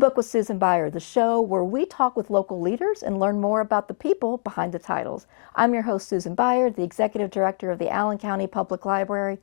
Book with Susan Baier, the show where we talk with local leaders and learn more about the people behind the titles. I'm your host, Susan Baier, the Executive Director of the Allen County Public Library.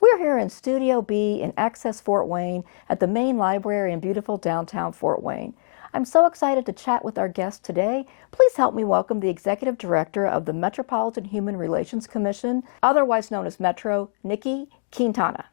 We're here in Studio B in Access Fort Wayne at the main library in beautiful downtown Fort Wayne. I'm so excited to chat with our guest today. Please help me welcome the Executive Director of the Metropolitan Human Relations Commission, otherwise known as Metro, Nikki Quintana.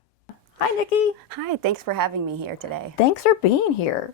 Hi, Nikki. Hi, thanks for having me here today. Thanks for being here.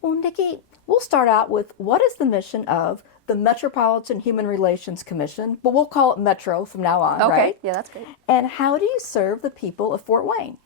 Well, Nikki, we'll start out with what is the mission of the Metropolitan Human Relations Commission, but we'll call it Metro from now on, Okay, right? yeah, that's great. And how do you serve the people of Fort Wayne?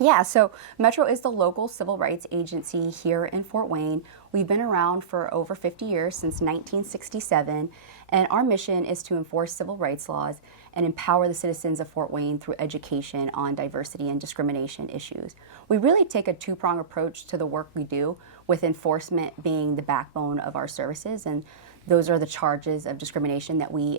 Yeah, so Metro is the local civil rights agency here in Fort Wayne. We've been around for over 50 years, since 1967, and our mission is to enforce civil rights laws and empower the citizens of Fort Wayne through education on diversity and discrimination issues. We really take a two-pronged approach to the work we do, with enforcement being the backbone of our services, and those are the charges of discrimination that we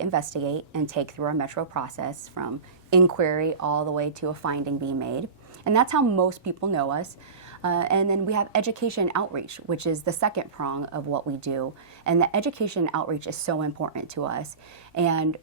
investigate and take through our Metro process, from inquiry all the way to a finding being made. And that's how most people know us. And then we have education and outreach, which is the second prong of what we do. And the education and outreach is so important to us. And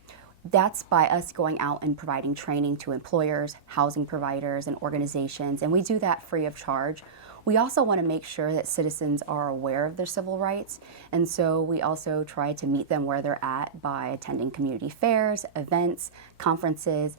that's by us going out and providing training to employers, housing providers, and organizations. And we do that free of charge. We also want to make sure that citizens are aware of their civil rights, and so we also try to meet them where they're at by attending community fairs, events, conferences,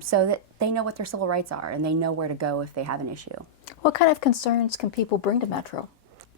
so that they know what their civil rights are and they know where to go if they have an issue. What kind of concerns can people bring to Metro?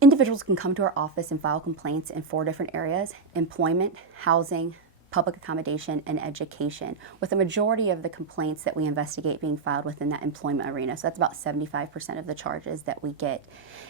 Individuals can come to our office and file complaints in 4 different areas: employment, housing, public accommodation, and education, with the majority of the complaints that we investigate being filed within that employment arena. So that's about 75% of the charges that we get.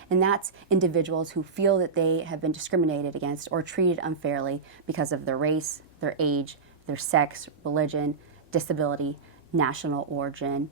And that's individuals who feel that they have been discriminated against or treated unfairly because of their race, their age, their sex, religion, disability, national origin,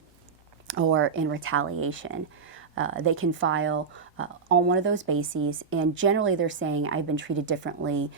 or in retaliation. They can file on one of those bases, and generally they're saying, I've been treated differently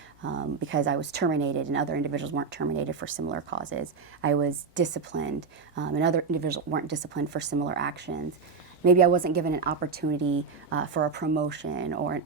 because I was terminated and other individuals weren't terminated for similar causes. I was disciplined and other individuals weren't disciplined for similar actions. Maybe I wasn't given an opportunity for a promotion, or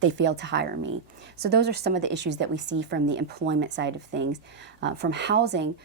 they failed to hire me. So those are some of the issues that we see from the employment side of things. From housing,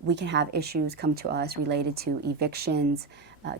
we can have issues come to us related to evictions.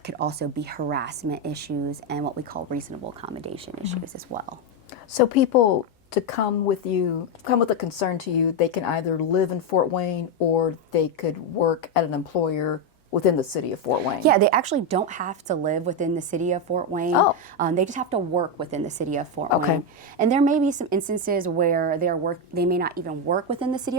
Could also be harassment issues and what we call reasonable accommodation issues as well. So people to come with a concern to you, they can either live in Fort Wayne or they could work at an employer within the city of Fort Wayne. Yeah, they actually don't have to live within the city of Fort Wayne. Oh. They just have to work within the city of Fort Wayne. And there may be some instances where they may not even work within the city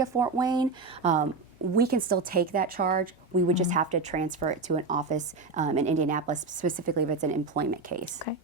of Fort Wayne. We can still take that charge. We would just have to transfer it to an office in Indianapolis, specifically if it's an employment case. Okay.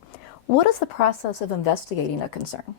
What is the process of investigating a concern?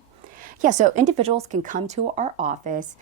Yeah, so individuals can come to our office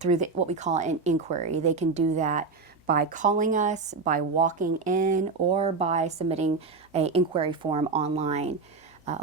through what we call an inquiry. They can do that by calling us, by walking in, or by submitting an inquiry form online.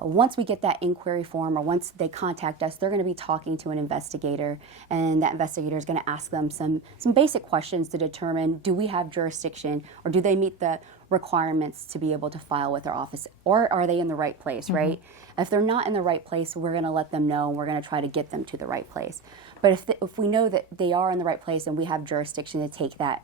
Once we get that inquiry form, or once they contact us, they're going to be talking to an investigator, and that investigator is going to ask them some basic questions to determine, do we have jurisdiction, or do they meet the requirements to be able to file with our office, or are they in the right place, right? If they're not in the right place, we're going to let them know, and we're going to try to get them to the right place. But if we know that they are in the right place and we have jurisdiction to take that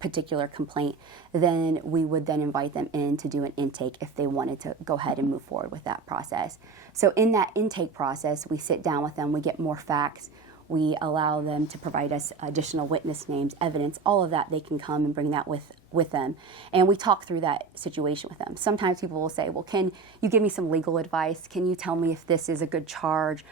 particular complaint, then we would then invite them in to do an intake if they wanted to go ahead and move forward with that process. So in that intake process, we sit down with them, we get more facts, we allow them to provide us additional witness names, evidence, all of that. They can come and bring that with them, and we talk through that situation with them. Sometimes people will say, well, can you give me some legal advice? Can you tell me if this is a good charge?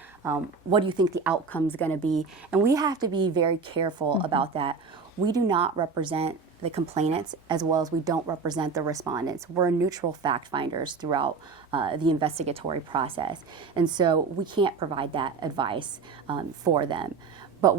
What do you think the outcome's going to be? And we have to be very careful about that. We do not represent the complainants, as well as we don't represent the respondents. We're neutral fact finders throughout the investigatory process. And so we can't provide that advice for them. But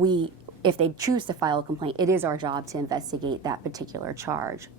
if they choose to file a complaint, it is our job to investigate that particular charge.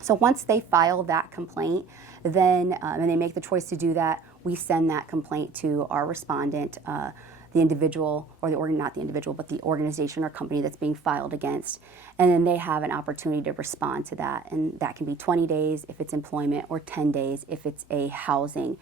So once they file that complaint, then, and they make the choice to do that, we send that complaint to our respondent, the individual, or not the individual, but the organization or company that's being filed against. And then they have an opportunity to respond to that. And that can be 20 days if it's employment, or 10 days if it's a housing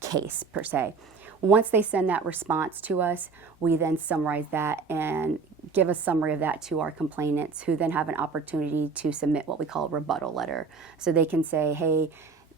case per se. Once they send that response to us, we then summarize that and give a summary of that to our complainants, who then have an opportunity to submit what we call a rebuttal letter. So they can say, hey,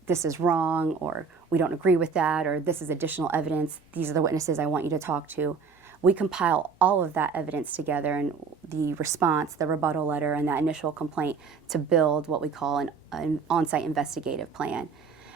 this is wrong, or we don't agree with that, or this is additional evidence. These are the witnesses I want you to talk to. We compile all of that evidence together, and the response, the rebuttal letter, and that initial complaint to build what we call an on-site investigative plan.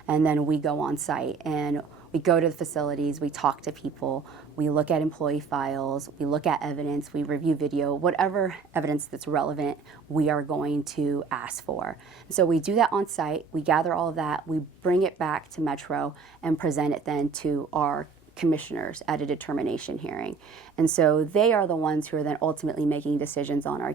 And then we go on site and we go to the facilities, we talk to people, we look at employee files, we look at evidence, we review video, whatever evidence that's relevant, we are going to ask for. So we do that on site, we gather all of that, we bring it back to Metro and present it then to our commissioners at a determination hearing. And so they are the ones who are then ultimately making decisions on our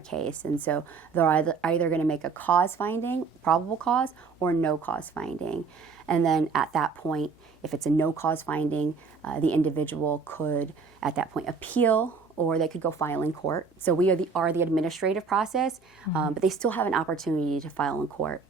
case. And so they're either going to make a cause finding, probable cause, or no cause finding. And then at that point, if it's a no cause finding, the individual could at that point appeal, or they could go file in court. So we are the administrative process, but they still have an opportunity to file in court.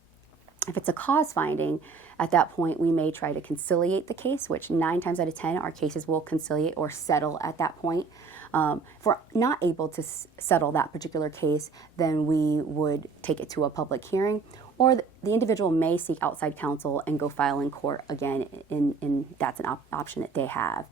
If it's a cause finding, at that point we may try to conciliate the case, which 9 times out of 10 our cases will conciliate or settle at that point. If we're not able to settle that particular case, then we would take it to a public hearing, or the individual may seek outside counsel and go file in court again, and that's an option that they have.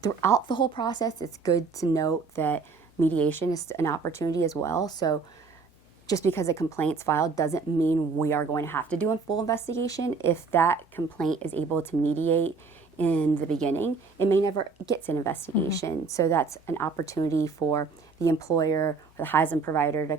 Throughout the whole process, it's good to note that mediation is an opportunity as well. So just because a complaint's filed doesn't mean we are going to have to do a full investigation. If that complaint is able to mediate in the beginning, it may never get to an investigation. So that's an opportunity for the employer or the housing provider to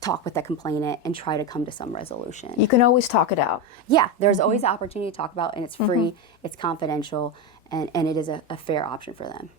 talk with the complainant and try to come to some resolution. You can always talk it out. Yeah, there's always the opportunity to talk about, and it's free, it's confidential, and it is a fair option for them.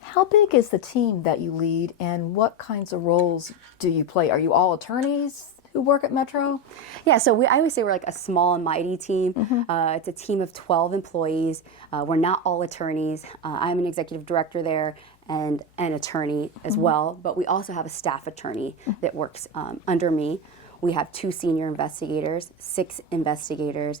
How big is the team that you lead, and what kinds of roles do you play? Are you all attorneys who work at Metro? Yeah, so I always say we're like a small and mighty team. It's a team of 12 employees. We're not all attorneys. I'm an executive director there and an attorney as well, but we also have a staff attorney that works under me. We have 2 senior investigators, 6 investigators,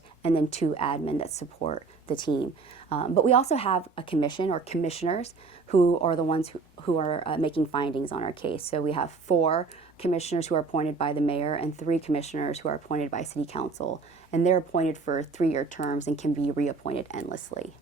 and then 2 admin that support the team. But we also have a commission or commissioners who are the ones who are making findings on our case. So we have 4 commissioners who are appointed by the mayor and 3 commissioners who are appointed by city council. And they're appointed for 3-year terms and can be reappointed endlessly.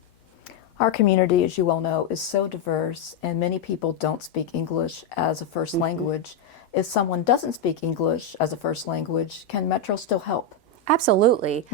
Our community, as you well know, is so diverse, and many people don't speak English as a first language. If someone doesn't speak English as a first language, can Metro still help? Absolutely.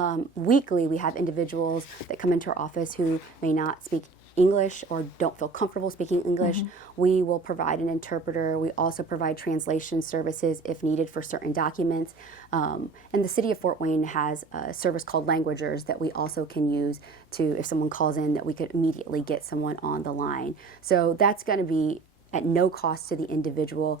Weekly, we have individuals that come into our office who may not speak English or don't feel comfortable speaking English. We will provide an interpreter. We also provide translation services if needed for certain documents. And the city of Fort Wayne has a service called Languagers that we also can use to, if someone calls in, that we could immediately get someone on the line. So that's going to be at no cost to the individual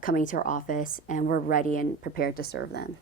coming to our office, and we're ready and prepared to serve them.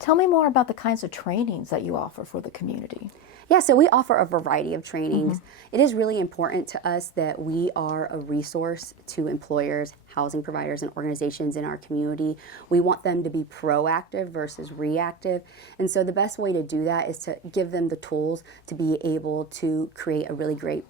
Tell me more about the kinds of trainings that you offer for the community. Yeah, so we offer a variety of trainings. It is really important to us that we are a resource to employers, housing providers, and organizations in our community. We want them to be proactive versus reactive. And so the best way to do that is to give them the tools to be able to create a really great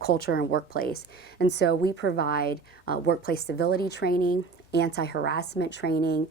culture and workplace. And so we provide workplace civility training, anti-harassment training,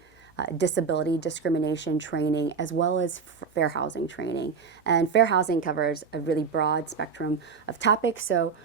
disability discrimination training, as well as fair housing training. And fair housing covers a really broad spectrum of topics. So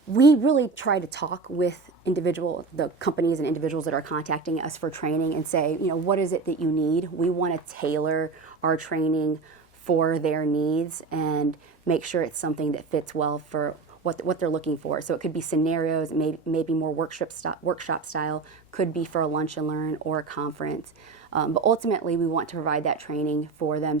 we really try to talk with the companies and individuals that are contacting us for training and say, what is it that you need? We want to tailor our training for their needs and make sure it's something that fits well for what they're looking for. So it could be scenarios, maybe more workshop style, could be for a lunch and learn or a conference. But ultimately, we want to provide that training for them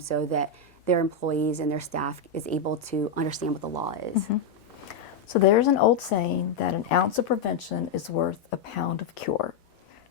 so that their employees and their staff is able to understand what the law is. So there's an old saying that an ounce of prevention is worth a pound of cure.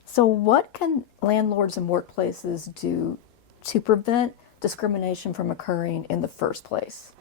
So what can landlords and workplaces do to prevent discrimination from occurring in the first place?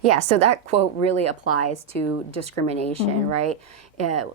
Yeah, so that quote really applies to discrimination, right?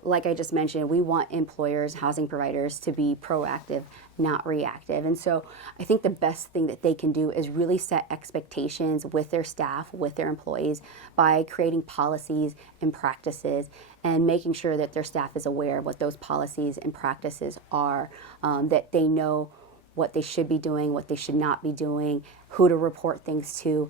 Like I just mentioned, we want employers, housing providers to be proactive, not reactive. And so I think the best thing that they can do is really set expectations with their staff, with their employees, by creating policies and practices and making sure that their staff is aware of what those policies and practices are, that they know what they should be doing, what they should not be doing, who to report things to,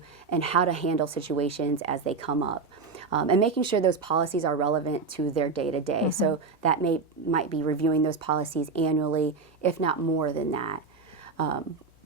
and how to handle situations as they come up. And making sure those policies are relevant to their day-to-day. So that might be reviewing those policies annually, if not more than that.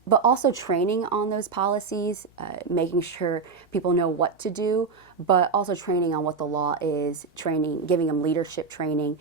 But also training on those policies, making sure people know what to do, but also training on what the law is, training, giving them leadership training.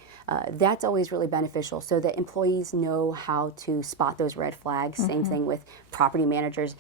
That's always really beneficial so that employees know how to spot those red flags. Same thing with property managers,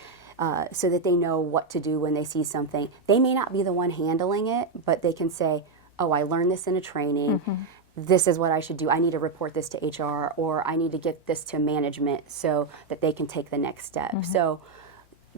so that they know what to do when they see something. They may not be the one handling it, but they can say, oh, I learned this in a training. This is what I should do. I need to report this to HR, or I need to get this to management so that they can take the next step. So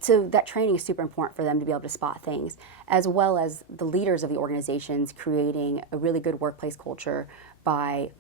that training is super important for them to be able to spot things, as well as the leaders of the organizations creating a really good workplace culture by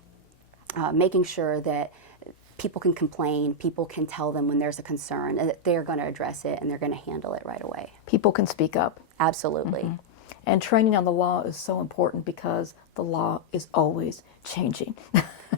making sure that people can complain, people can tell them when there's a concern, and that they're going to address it and they're going to handle it right away. People can speak up. Absolutely. And training on the law is so important because the law is always changing.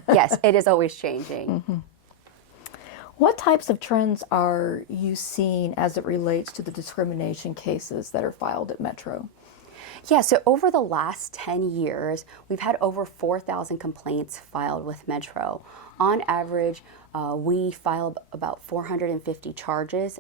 Yes, it is always changing. What types of trends are you seeing as it relates to the discrimination cases that are filed at Metro? Yeah, so over the last 10 years, we've had over 4,000 complaints filed with Metro. On average, we file about 450 charges,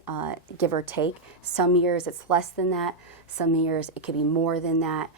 give or take. Some years it's less than that. Some years it could be more than that.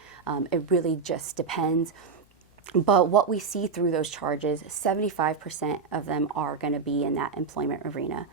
It really just depends. But what we see through those charges, 75% of them are going to be in that employment arena.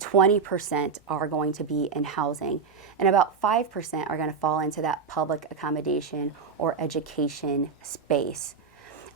20% are going to be in housing. And about 5% are going to fall into that public accommodation or education space.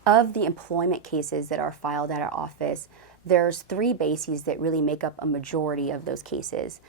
Of the employment cases that are filed at our office, there's 3 bases that really make up a majority of those cases,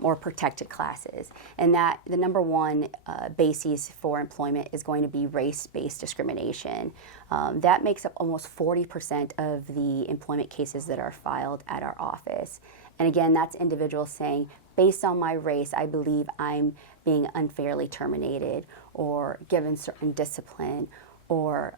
or protected classes. And that the number one basis for employment is going to be race-based discrimination. That makes up almost 40% of the employment cases that are filed at our office. And again, that's individuals saying, based on my race, I believe I'm being unfairly terminated or given certain discipline, or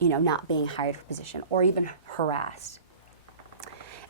not being hired for a position, or even harassed.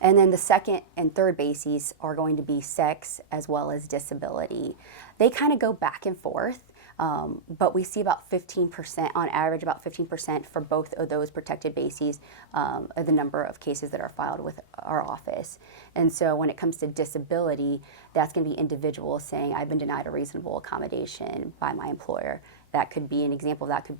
And then the second and third bases are going to be sex as well as disability. They kind of go back and forth, but we see about 15%, on average about 15% for both of those protected bases of the number of cases that are filed with our office. And so when it comes to disability, that's going to be individuals saying, I've been denied a reasonable accommodation by my employer. That could be an example. That could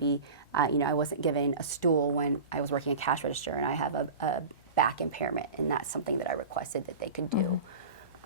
be, I wasn't given a stool when I was working a cash register and I have a back impairment, and that's something that I requested that they could do.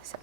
So.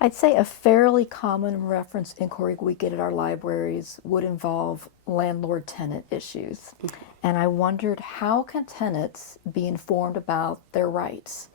I'd say a fairly common reference inquiry we get at our libraries would involve landlord-tenant issues. And I wondered, how can tenants be informed about their rights?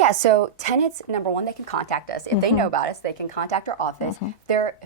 Yeah, so tenants, number one, they can contact us. If they know about us, they can contact our office. If they're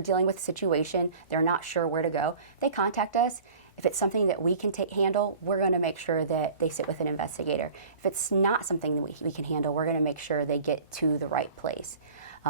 dealing with a situation, they're not sure where to go, they contact us. If it's something that we can handle, we're going to make sure that they sit with an investigator. If it's not something that we can handle, we're going to make sure they get to the right place.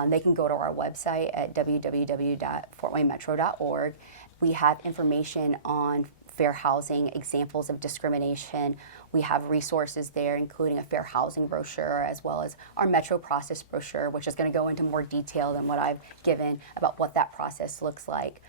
They can go to our website at www.fortwaynemetro.org. We have information on fair housing, examples of discrimination. We have resources there, including a fair housing brochure, as well as our Metro process brochure, which is going to go into more detail than what I've given about what that process looks like.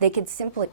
They could simply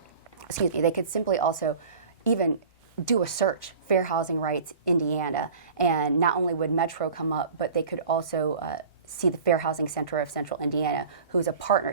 also even do a search, Fair Housing Rights Indiana, and not only would Metro come up, but they could also see the Fair Housing Center of Central Indiana, who's a partner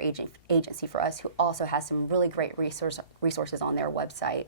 agency for us, who also has some really great resources on their website.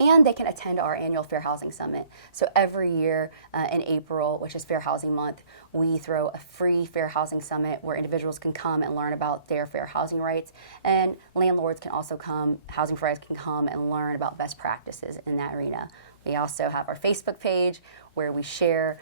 And they can attend our annual Fair Housing Summit. So every year in April, which is Fair Housing Month, we throw a free Fair Housing Summit where individuals can come and learn about their fair housing rights. And landlords can also come, housing providers can come and learn about best practices in that arena. We also have our Facebook page where we share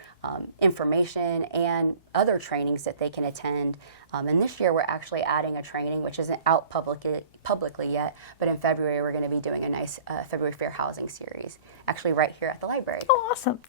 information and other trainings that they can attend. And this year we're actually adding a training which isn't out publicly yet, but in February we're going to be doing a nice February Fair Housing series, actually right here at the library. Oh, awesome.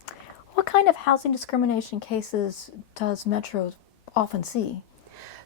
What kind of housing discrimination cases does Metro often see?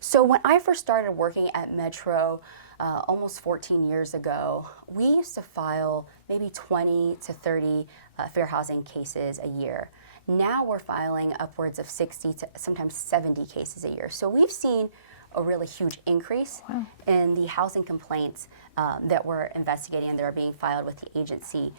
So when I first started working at Metro almost 14 years ago, we used to file maybe 20 to 30 fair housing cases a year. Now we're filing upwards of 60 to sometimes 70 cases a year. So we've seen a really huge increase in the housing complaints that we're investigating and that are being filed with the agency.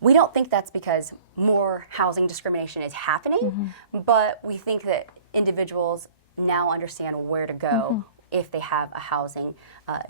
We don't think that's because more housing discrimination is happening, but we think that individuals now understand where to go if they have a housing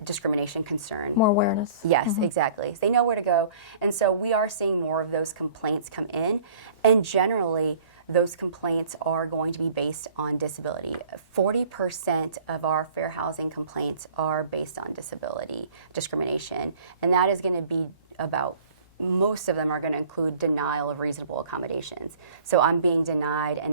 discrimination concern. More awareness. Yes, exactly. They know where to go. And so we are seeing more of those complaints come in. And generally, those complaints are going to be based on disability. 40% of our fair housing complaints are based on disability discrimination. And that is going to be about, most of them are going to include denial of reasonable accommodations. So I'm being denied an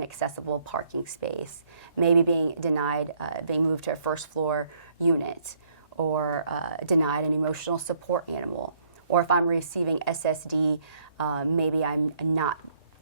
accessible parking space, maybe being denied being moved to a first floor unit, or denied an emotional support animal. Or if I'm receiving SSD, maybe I'm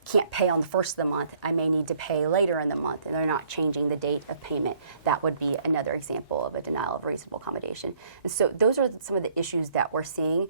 can't pay on the first of the month, I may need to pay later in the month, and they're not changing the date of payment. That would be another example of a denial of reasonable accommodation. And so those are some of the issues that we're seeing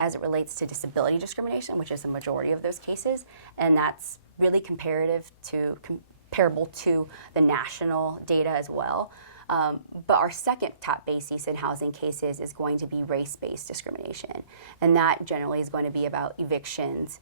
as it relates to disability discrimination, which is the majority of those cases, and that's really comparable to the national data as well. But our second top basis in housing cases is going to be race-based discrimination, and that generally is going to be about evictions,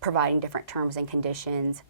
providing different terms and conditions.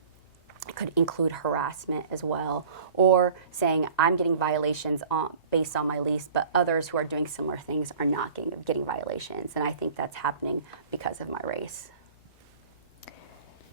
It could include harassment as well, or saying I'm getting violations based on my lease, but others who are doing similar things are not getting violations, and I think that's happening because of my race.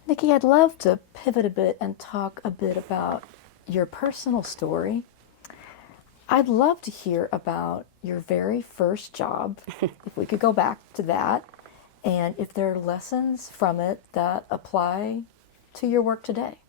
Nikki, I'd love to pivot a bit and talk a bit about your personal story. I'd love to hear about your very first job, if we could go back to that, and if there are lessons from it that apply to your work today.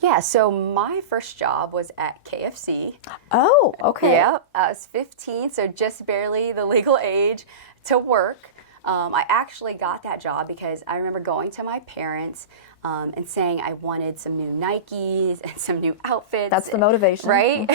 Yeah, so my first job was at KFC. Oh, okay. Yeah, I was 15, so just barely the legal age to work. I actually got that job because I remember going to my parents and saying I wanted some new Nikes and some new outfits. That's the motivation. Right?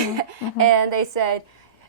And they said,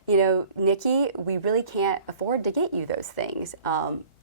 you know, Nikki, we really can't afford to get you those things.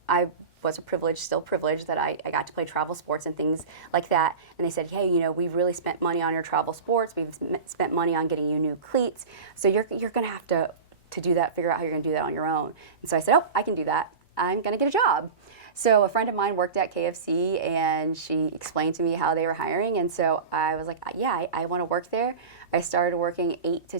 I was still privileged that I got to play travel sports and things like that. And they said, hey, you know, we've really spent money on your travel sports. We've spent money on getting you new cleats. So you're going to have to do that, figure out how you're going to do that on your own. And so I said, oh, I can do that. I'm going to get a job. So a friend of mine worked at KFC, and she explained to me how they were hiring. And so I was like, yeah, I want to work there. I started working 8 to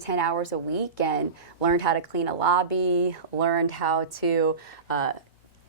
10 hours a week and learned how to clean a lobby, learned how to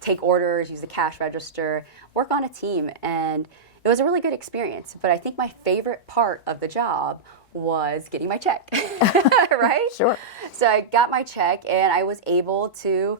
take orders, use the cash register, work on a team, and it was a really good experience. But I think my favorite part of the job was getting my check, right? Sure. So I got my check, and I was able to,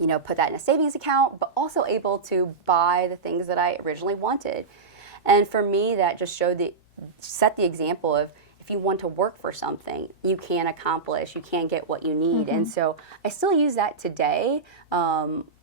you know, put that in a savings account, but also able to buy the things that I originally wanted. And for me, that just set the example of, if you want to work for something, you can accomplish, you can get what you need. And so I still use that today.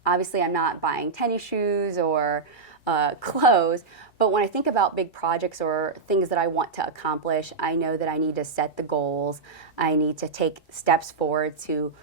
Obviously, I'm not buying tennis shoes or clothes, but when I think about big projects or things that I want to accomplish, I know that I need to set the goals. I need to take steps forward to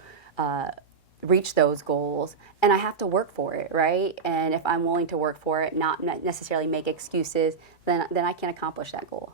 reach those goals, and I have to work for it, right? And if I'm willing to work for it, not necessarily make excuses, then I can accomplish that goal.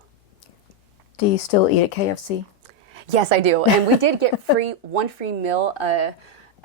Do you still eat at KFC? Yes, I do. And we did get one free meal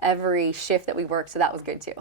every shift that we worked, so that was good too.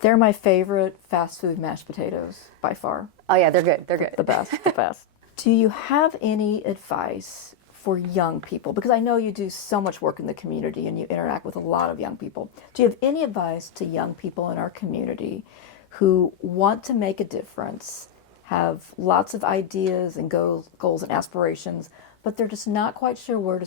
They're my favorite fast food mashed potatoes by far. Oh yeah, they're good. They're good. The best, the best. Do you have any advice for young people? Because I know you do so much work in the community and you interact with a lot of young people. Do you have any advice to young people in our community who want to make a difference, have lots of ideas and goals and aspirations, but they're just not quite sure where to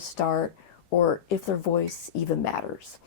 start or if their voice even matters?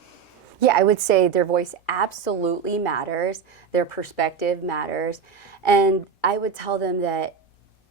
Yeah, I would say their voice absolutely matters. Their perspective matters. And I would tell them that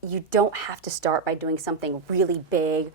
you don't have to start by doing something really big.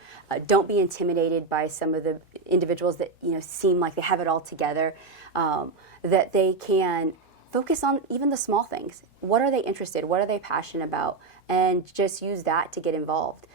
Don't be intimidated by some of the individuals that seem like they have it all together. That they can focus on even the small things. What are they interested? What are they passionate about? And just use that to get involved.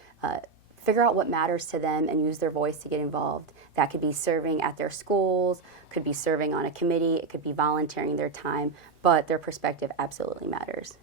Figure out what matters to them and use their voice to get involved. That could be serving at their schools, could be serving on a committee, it could be volunteering their time, but their perspective absolutely matters.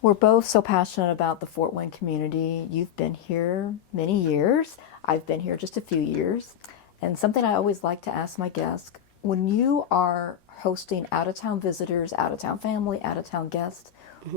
We're both so passionate about the Fort Wayne community. You've been here many years. I've been here just a few years. And something I always like to ask my guests, when you are hosting out-of-town visitors, out-of-town family, out-of-town guests,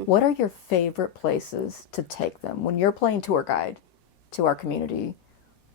what are your favorite places to take them? When you're playing tour guide to our community,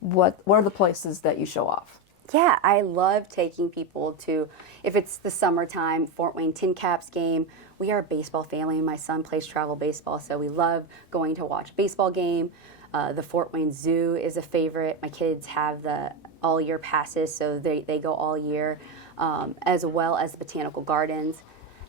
what are the places that you show off? Yeah, I love taking people to, if it's the summertime, Fort Wayne Tin Caps game. We are a baseball family. My son plays travel baseball, so we love going to watch a baseball game. The Fort Wayne Zoo is a favorite. My kids have the all-year passes, so they go all year, as well as the Botanical Gardens.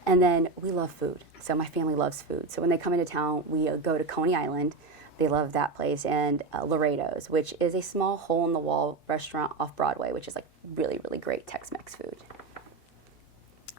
And then we love food, so my family loves food. So when they come into town, we go to Coney Island. They love that place, and Laredo's, which is a small hole-in-the-wall restaurant off Broadway, which is like really, really great Tex-Mex food.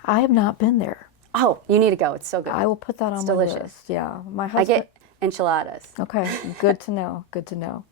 I have not been there. Oh, you need to go. It's so good. I will put that on my delicious. list. Yeah, my I husband. get enchiladas. Okay, good to know. Good to know.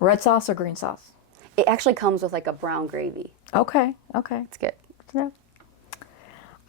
Red sauce or green sauce? It actually comes with like a brown gravy. Okay. It's good. Good to know.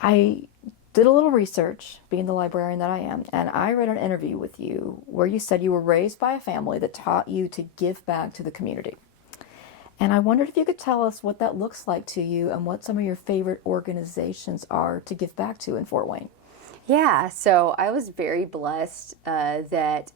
I did a little research, being the librarian that I am, and I read an interview with you where you said you were raised by a family that taught you to give back to the community. And I wondered if you could tell us what that looks like to you and what some of your favorite organizations are to give back to in Fort Wayne. Yeah, so I was very blessed that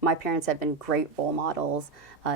my parents have been great role models.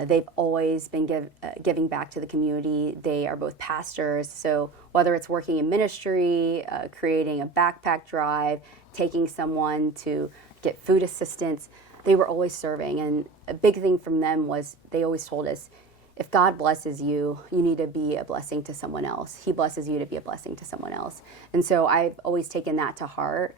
They've always been giving back to the community. They are both pastors, so whether it's working in ministry, creating a backpack drive, taking someone to get food assistance, they were always serving. And a big thing from them was they always told us, if God blesses you, you need to be a blessing to someone else. He blesses you to be a blessing to someone else. And so I've always taken that to heart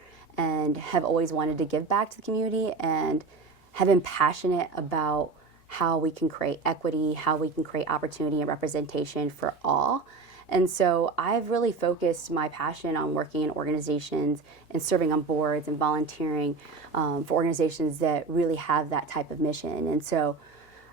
and have always wanted to give back to the community and have been passionate about how we can create equity, how we can create opportunity and representation for all. And so I've really focused my passion on working in organizations and serving on boards and volunteering for organizations that really have that type of mission. And so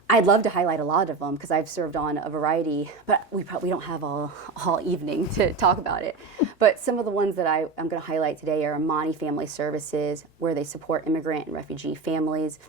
I'd love to highlight a lot of them because I've served on a variety, but we don't have all evening to talk about it. But some of the ones that I'm going to highlight today are Amani Family Services, where they support immigrant and refugee families.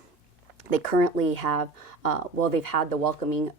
They currently have, they've had the Welcoming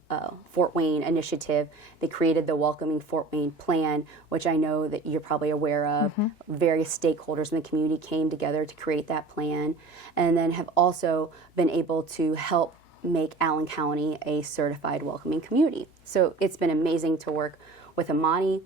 Fort Wayne initiative. They created the Welcoming Fort Wayne plan, which I know that you're probably aware of. Various stakeholders in the community came together to create that plan, and then have also been able to help make Allen County a certified welcoming community. So it's been amazing to work with Amani.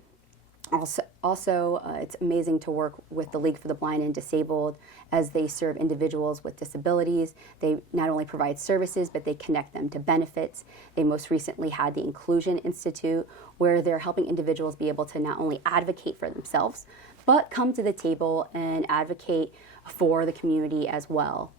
Also, it's amazing to work with the League for the Blind and Disabled as they serve individuals with disabilities. They not only provide services, but they connect them to benefits. They most recently had the Inclusion Institute, where they're helping individuals be able to not only advocate for themselves, but come to the table and advocate for the community as well.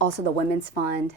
Also, the Women's Fund.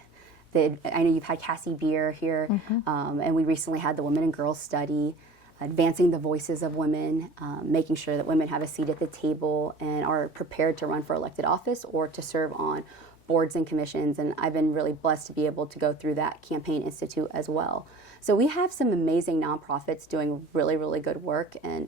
I know you've had Cassie Baier here, and we recently had the Women and Girls Study, advancing the voices of women, making sure that women have a seat at the table and are prepared to run for elected office or to serve on boards and commissions. And I've been really blessed to be able to go through that campaign institute as well. So we have some amazing nonprofits doing really, really good work, and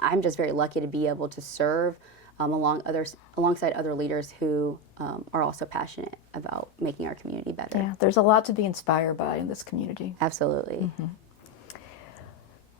I'm just very lucky to be able to serve alongside other leaders who are also passionate about making our community better. Yeah, there's a lot to be inspired by in this community. Absolutely.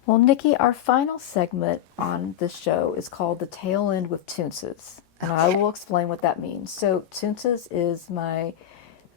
Well, Nikki, our final segment on this show is called The Tail End with Toonces, and I will explain what that means. So Toonces is my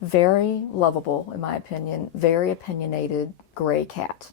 very lovable, in my opinion, very opinionated gray cat.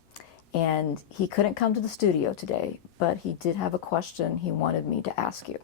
And he couldn't come to the studio today, but he did have a question he wanted me to ask you.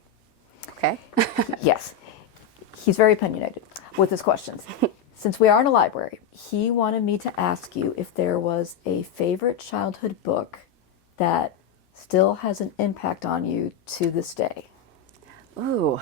Okay. Yes. He's very opinionated with his questions. Since we are in a library, he wanted me to ask you if there was a favorite childhood book that still has an impact on you to this day? Ooh,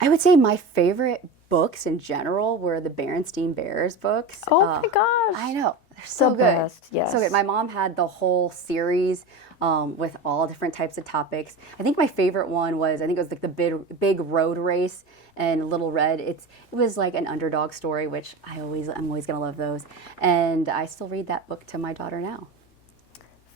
I would say my favorite books in general were the Berenstain Bears books. Oh my gosh. I know. They're so The good. best, yes. So good. My mom had the whole series with all different types of topics. I think my favorite one was, I think it was like the big road race and Little Red. It was like an underdog story, which I'm always going to love those. And I still read that book to my daughter now.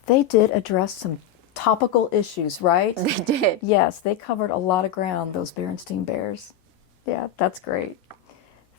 They did address some topical issues, right? They did. Yes, they covered a lot of ground, those Berenstain Bears. Yeah, that's great.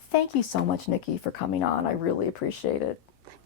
Thank you so much, Nikki, for coming on. I really appreciate it.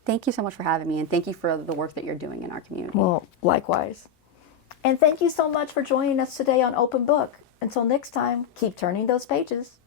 Thank you so much for having me, and thank you for the work that you're doing in our community. Well, likewise. And thank you so much for joining us today on Open Book. Until next time, keep turning those pages.